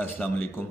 अस्सलाम वालेकुम।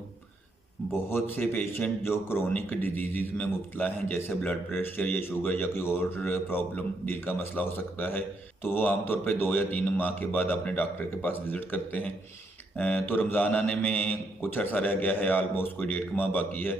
बहुत से पेशेंट जो क्रोनिक डिजीज़ में मुब्तला हैं, जैसे ब्लड प्रेशर या शुगर या कोई और प्रॉब्लम, दिल का मसला हो सकता है, तो वो आमतौर पे 2 या 3 माह के बाद अपने डॉक्टर के पास विज़िट करते हैं। तो रमज़ान आने में कुछ अर्सा रह गया है, आलमोस्ट कोई 1.5 माह बाकी है।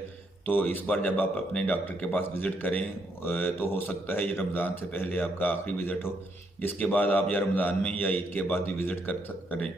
तो इस बार जब आप अपने डॉक्टर के पास विज़िट करें, तो हो सकता है ये रमज़ान से पहले आपका आखिरी विज़िट हो, जिसके बाद आप या रमज़ान में या ईद के बाद भी विज़िट करें।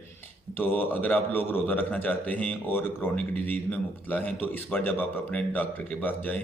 तो अगर आप लोग रोज़ा रखना चाहते हैं और क्रोनिक डिजीज़ में मुब्तला हैं, तो इस बार जब आप अपने डॉक्टर के पास जाएं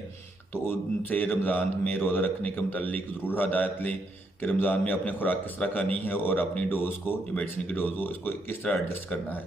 तो उनसे रमज़ान में रोज़ा रखने के मुतालिक ज़रूर हदायत लें कि रमज़ान में अपनी खुराक किस तरह खानी है और अपनी डोज़ को, जो मेडिसिन की डोज़ हो, इसको किस तरह एडजस्ट करना है,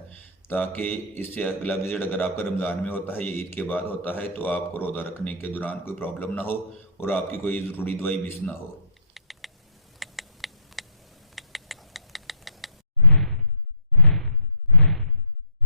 ताकि इससे अगला विज़िट अगर आपका रमज़ान में होता है या ईद के बाद होता है तो आपको रोज़ा रखने के दौरान कोई प्रॉब्लम ना हो और आपकी कोई ज़रूरी दवाई मिस ना हो।